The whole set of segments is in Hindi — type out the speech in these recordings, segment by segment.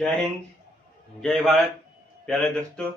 जय हिंद, जय भारत। प्यारे दोस्तों,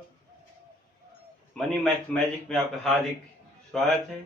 मनी मैथ मैजिक में आपका हार्दिक स्वागत है।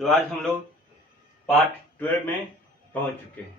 तो आज हम लोग पार्ट 12 में पहुंच चुके हैं।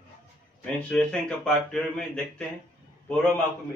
मेंस्ट्रुएशन का पार्ट 12 में देखते हैं। पोरम आपको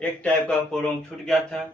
एक टाइप का पोरम छूट गया था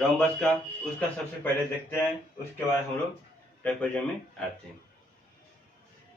रोम्बस का, उसका सबसे पहले देखते हैं। उसके बाद हम लोग ट्रापेजोइड में आते हैं।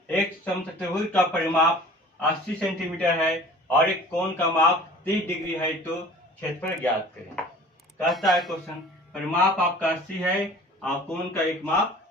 एक समचतुर्भुज का परिमाप 80 सेंटीमीटर है और एक कोण का माप 30 डिग्री है, तो क्षेत्रफल ज्ञात करें। कहता है क्वेश्चन, परिमाप आपका 80 है और कोण का एक माप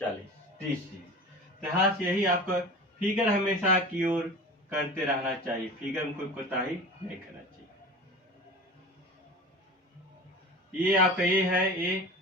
30 डिग्री। तो यहाँ से यही आपका फिगर हमेशा की ओर करते रहना चाहिए। फिगर में कोई कोताही नहीं करना चाहिए। ये आपका ये है,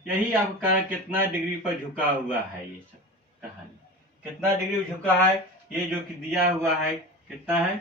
यही आपका कितना डिग्री पर झुका हुआ है। ये सब कहानी कितना डिग्री झुका है, ये जो कि दिया हुआ है कितना है,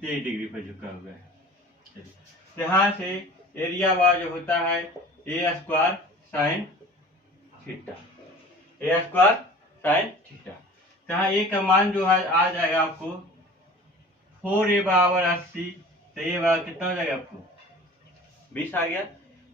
30 डिग्री पर झुका हुआ है। यहाँ से एरिया वार जो होता है ए स्क्वायर साइन थीटा, ए स्क्वायर साइन थीटा। यहाँ ए का मान जो है आ जाएगा आपको 4a बराबर 80, तो ये बराबर कितना हो जाएगा आपको 20 आ गया।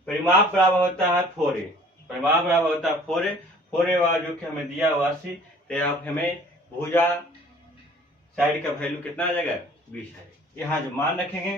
परिमाप बराबर होता है 4a, परिमाप बराबर होता है 4a। 4a वाला जो कि हमें दिया हुआ 80, तो आप हमें भुजा साइड का वैल्यू कितना आ जाएगा 20 है। यहाँ जो मान रखेंगे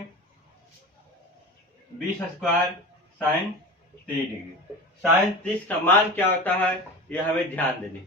20 स्क्वायर साइन 30 डिग्री। साइन 30 का मान क्या होता है, ये हमें ध्यान देने।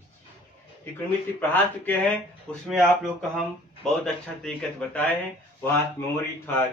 त्रिकोणमिति पढ़ा चुके हैं, उसमें आप लोग को हम बहुत अच्छा तरीके से बताए हैं। वहाँ मेमोरी थोड़ा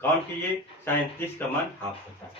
काउंट कीजिए। साइन 30 का मान हाफ होता है।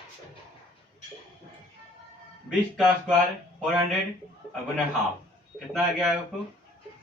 20 का स्क्वायर 400 अपने हाफ कितना आ गया आपको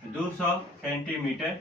200 सेंटीमीटर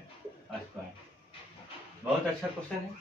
स्क्वायर। बहुत अच्छा क्वेश्चन है।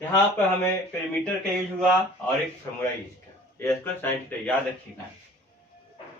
यहाँ पर हमें पेरीमीटर का यूज हुआ और एक फॉर्मूला यूज का, ए स्क्वायर साइन थीटा याद रखिएगा।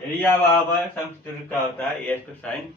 एरिया बराबर समचतुर्भुज का होता है ए स्क्वायर साइन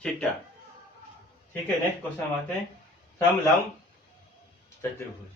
थीटा। ठीक है, नेक्स्ट क्वेश्चन आते हैं। समलंब चतुर्भुज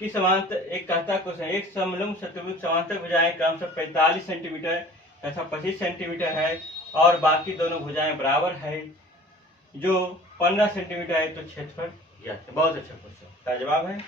की समांतर, एक कहता क्वेश्चन, एक समलंब चतुर्भुज समांतर भुजाएं क्रमशः 45 सेंटीमीटर तथा 25 सेंटीमीटर है और बाकी दोनों भुजाएं बराबर है, जो 15 सेंटीमीटर है, तो क्षेत्रफल ज्ञात है। बहुत अच्छा क्वेश्चन का जवाब है।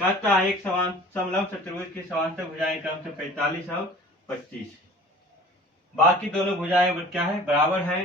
कहता है एक समलंब चतुर्भुज की समांतर भुजाएं क्रमशः 45 और 25 है, बाकी दोनों भुजाएं क्या है बराबर है,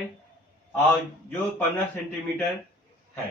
और जो 15 सेंटीमीटर है,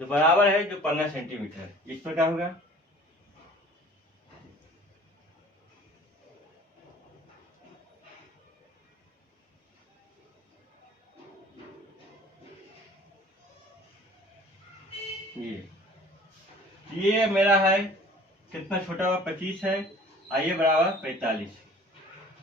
जो बराबर है, जो 15 सेंटीमीटर, इस पर क्या होगा ये मेरा है कितना छोटा हुआ 25 है, आइए बराबर 45 है।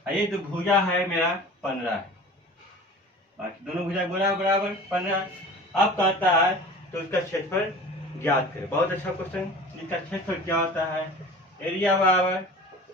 आइए तो भुजा है मेरा 15 है, बाकी दोनों भुजा बराबर 15। अब कहता है तो उसका क्षेत्रफल ज्ञात करें। बहुत अच्छा क्वेश्चन। इसका क्षेत्रफल क्या होता है, एरिया बराबर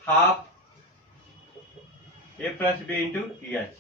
हाफ ए प्लस बी इंटू एच।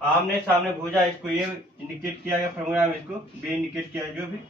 आमने सामने भुजा, इसको ये इंडिकेट किया गया फॉर्मूला में, इसको बी इंडिकेट किया, जो भी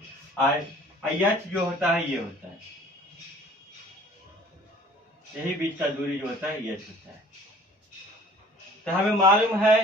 एच जो होता है ये होता है, यही बीच का दूरी जो होता है एच होता है। तो हमें मालूम है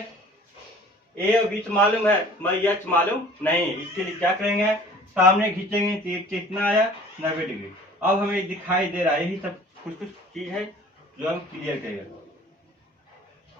ए और बीच मालूम है, मगर एच मालूम नहीं। इसके लिए क्या करेंगे, सामने खींचेंगे तो कितना आया 90 डिग्री। अब हमें दिखाई दे रहा है, यही सब कुछ चीज है जो हम क्लियर करेंगे।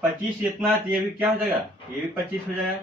25 इतना है तो ये भी क्या हो जाएगा, ये भी 25 हो जाएगा।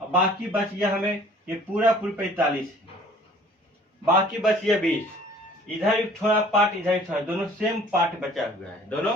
अब बाकी बच गया हमें ये पूरा 45 है, बाकी बच गया 20। इधर भी थोड़ा पार्ट, इधर भी थोड़ा, दोनों सेम पार्ट बचा हुआ है, दोनों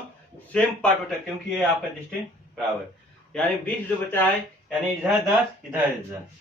सेम पार्ट बचा, क्योंकि ये आपका डिस्टेंस बराबर, यानी 20 जो बचा है, यानी इधर 10 इधर 10,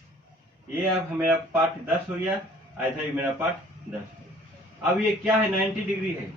ये अब मेरा पार्ट 10 हो गया, इधर भी मेरा पार्ट 10 हो गया। अब ये क्या है 90 डिग्री है,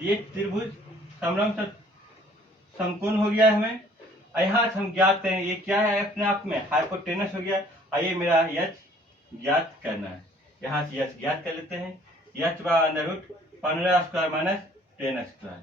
ये त्रिभुज समलंब समकोण हो गया है हमें। यहाँ से हम ज्ञात करें ये क्या है, अपने आप में हाइपोटेनस हो गया। आइए मेरा एच ज्ञात करना है, यहाँ से एच ज्ञात कर लेते हैं। H under root 15 square minus 10 square,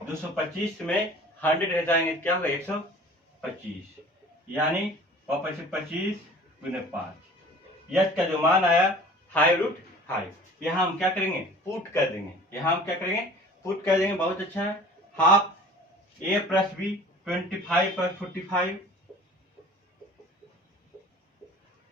225 में 100 रह जाएंगे, क्या होगा 125, यानी 25 गुने 5। एच का जो मान आया 5√5। यहाँ हम क्या करेंगे, पुट कर देंगे, यहाँ हम क्या करेंगे, पुट कर देंगे। बहुत अच्छा है। हाफ ए प्लस बी 25 पर 45,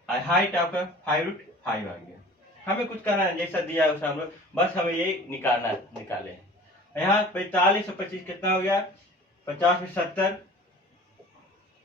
हाइट आपका 5 आ गया। हमें कुछ करना है, जैसा दिया है उसे हम लोग बस हमें ये निकाले। यहाँ 45 और 25 कितना हो गया, 50 में 70,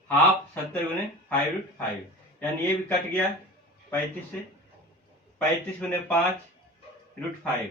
हाफ 70 गुने 5√5, यानी ये भी कट गया 35 से। 35 गुने 5√5,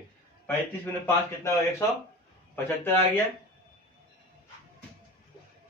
35 गुने 5 कितना हो, 175 आ गया,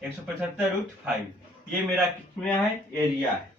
175√5। ये मेरा कितने है, एरिया है,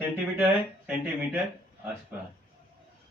सेंटीमीटर है, सेंटीमीटर स्क्वायर।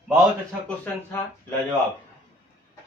बहुत अच्छा क्वेश्चन था, लाजवाब।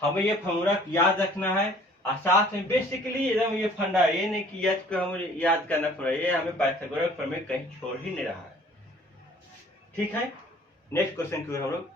हमें ये फॉर्मूला याद रखना है और साथ में बेसिकली एकदम ये फंडा, ये नहीं कि यच को हमें याद करना पड़ा, ये हमें पाइथागोरस प्रमेय कहीं छोड़ ही नहीं रहा है। ठीक है, नेक्स्ट क्वेश्चन की ओर हम लोग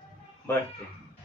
बढ़ते हैं।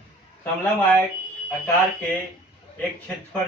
समलंब आकार के एक क्षेत्र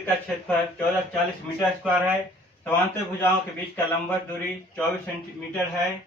का क्षेत्रफल 1440 मीटर स्क्वायर है। समांतर भुजाओं के बीच का लंबवत दूरी 24 सेंटीमीटर है।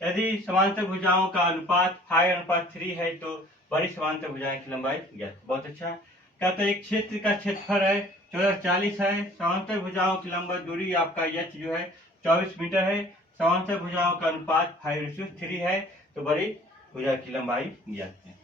यदि समांतर भुजाओं का अनुपात 5:3 है तो बड़ी समांतर भुजाएं की लंबाई ज्ञात। बहुत अच्छा। कहते हैं एक क्षेत्र का क्षेत्रफल है 1440 है, समांतर भुजाओं की लंबवत दूरी आपका एच जो है 24 मीटर है, समांतर भुजाओं का अनुपात 5:3 है तो बड़ी भुजा की लंबाई ज्ञात है।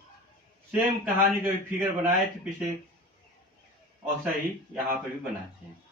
सेम कहानी जो फिगर बनाए थे पिछले, और सही यहाँ पर भी बनाते हैं।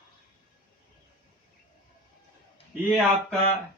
ये आपका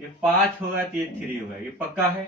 ये 5 होगा तो ये 3 होगा, ये पक्का है।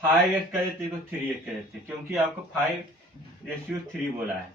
5x कर देते तो 3x कर देते, क्योंकि आपको 5:3 बोला है।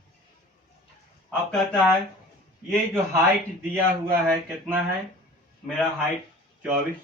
अब कहता है ये जो हाइट दिया हुआ है कितना है, मेरा हाइट 24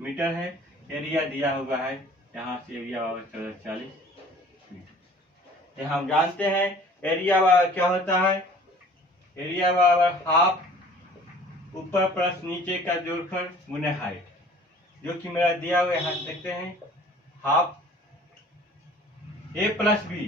मीटर है, एरिया दिया हुआ है, यहाँ से एरिया 1440 मीटर। यहाँ हम जानते हैं एरिया क्या होता है, एरिया बराबर हाफ ऊपर प्लस नीचे का जोड़फल गुने हाइट, जो कि मेरा दिया हुआ यहाँ देखते हैं हाफ a प्लस बी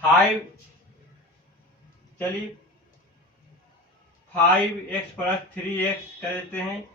5, चलिए 5x प्लस 3x कर देते हैं,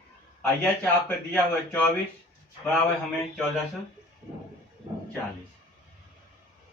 और एच आपका दिया हुआ 24 बराबर हमें 1440।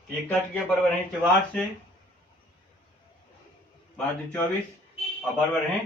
ये कट गया बराबर है 4 से, बाद में 24 और बराबर है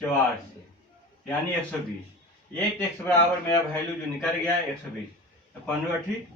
4 से, यानी 120। एक x बराबर मेरा वैल्यू जो निकल गया 120, तो 15 ठीक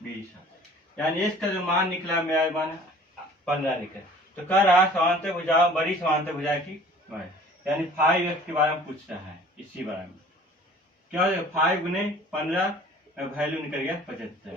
20, यानी इसका जो मान निकला मेरा मान 15 निकला। तो कह रहा समांतर भुजा बड़ी समांतर भुजा की, यानी 5x के बारे में पूछ रहा है, इसी बारे में। क्या 5 गुने 15 वैल्यू निकल गया 75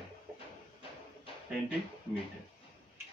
सेंटीमीटर।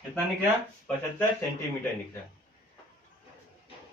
कितना निकला, 75 सेंटीमीटर निकला,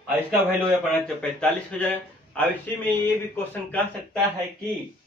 और इसका वैल्यू है 45 हो जाएगा। अब इसी में ये भी क्वेश्चन कर सकता है कि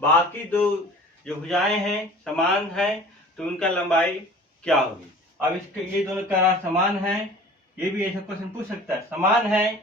बाकी दो जो भुजाएं हैं समान हैं तो उनका लंबाई क्या होगी। अब इसके ये दोनों का समान है, ये भी ऐसा क्वेश्चन पूछ सकता है, समान है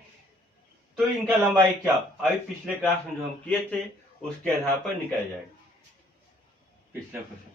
तो इनका लंबाई क्या। अभी पिछले क्लास में जो हम किए थे उसके आधार पर निकल जाएगा पिछला क्वेश्चन,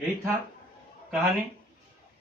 यही था कहानी।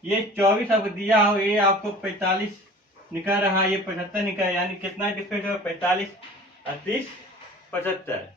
ये 24 आपको दिया हो, ये आपको 45 निकल रहा है, ये 75 निकल, यानी कितना डिफरेंस होगा, 45 और 30 75,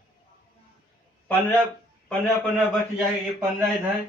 15 बच जाएगा, ये 15 इधर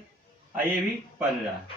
और ये भी 15।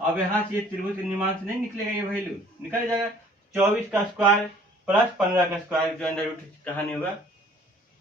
अब यहाँ से ये त्रिभुज के निर्माण से नहीं निकलेगा, ये वैल्यू निकल जाएगा 24 का स्क्वायर प्लस 15 का स्क्वायर जो अंदर रूट कहानी होगा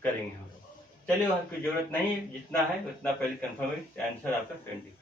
करेंगे हम। चलिए वहाँ की जरूरत नहीं है, जितना है उतना पहले कंफर्म है, आंसर आपका 25।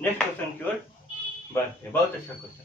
नेक्स्ट क्वेश्चन की ओर बढ़ते हैं। बहुत अच्छा क्वेश्चन।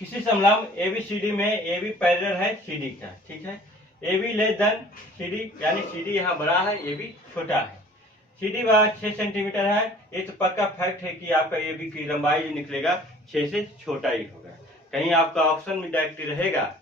किसी समलंब ABCD में AB पैरेलल है CD का, ठीक है, AB लेस देन CD, यानी CD यहाँ बड़ा है, AB छोटा है, CD बराबर 6 सेंटीमीटर है। ये तो पक्का फैक्ट है कि आपका AB की लंबाई जो निकलेगा 6 से छोटा ही होगा। कहीं आपका ऑप्शन में डायरेक्ट रहेगा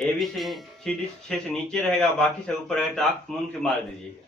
AB से CD 6 से नीचे रहेगा, बाकी से ऊपर है, तो आप मून से मार दीजिएगा।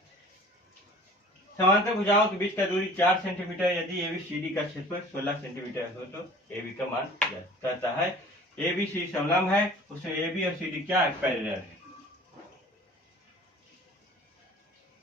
समांतर भुजाओं के बीच का दूरी 4 सेंटीमीटर, यदि ABCD का क्षेत्रफल 16 सेंटीमीटर हो तो AB का मान कहता है ABC समलंब है, उसमें AB और CD क्या है, पैरेलल है,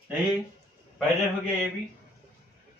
यही पैरेलल हो गया AB,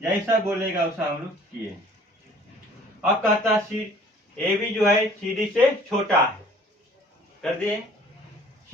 जैसा बोलेगा वैसा हम लोग किए। अब कहता है AB जो है CD से छोटा है, कर दिए।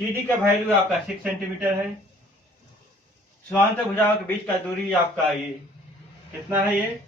CD का वैल्यू आपका 6 सेंटीमीटर है। समांतर भुजाओं के बीच का दूरी आपका ये कितना है, ये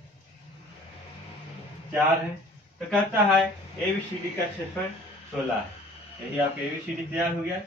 4 है। तो कहता है ABCD का क्षेत्रफल 16 है, यही आपका ABCD तैयार हो गया।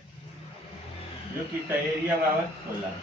जो कि इसका एरिया बराबर 16 है।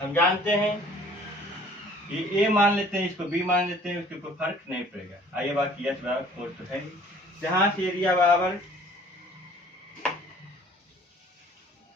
हम जानते हैं ये ए मान लेते हैं, इसको बी मान लेते हैं, उसके कोई फर्क नहीं पड़ेगा। आइए बाकी एच बराबर 4 तो है, जहाँ से एरिया बराबर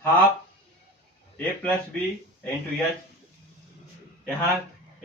हाफ ए प्लस बी इंटू एच, यहाँ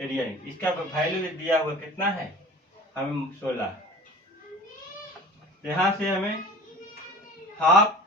एरिया नहीं, इसका वैल्यू दिया हुआ कितना है हमें 16। यहाँ से हमें हाफ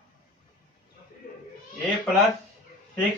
ए प्लस 6,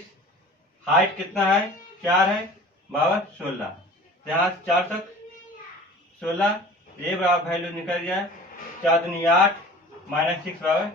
हाइट कितना है 4 है, बराबर 16। यहाँ से 4 तक 16, ए बराबर वैल्यू निकल जाए 4 दूनी 8 माइनस 6 बराबर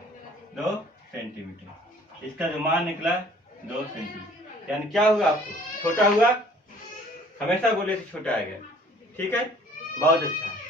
2 सेंटीमीटर। इसका जो मान निकला 2 सेंटीमीटर, यानी क्या हुआ आपको छोटा हुआ, हमेशा बोले तो छोटा आएगा। ठीक है, बहुत अच्छा है।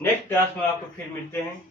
नेक्स्ट क्लास में आपको फिर मिलते हैं।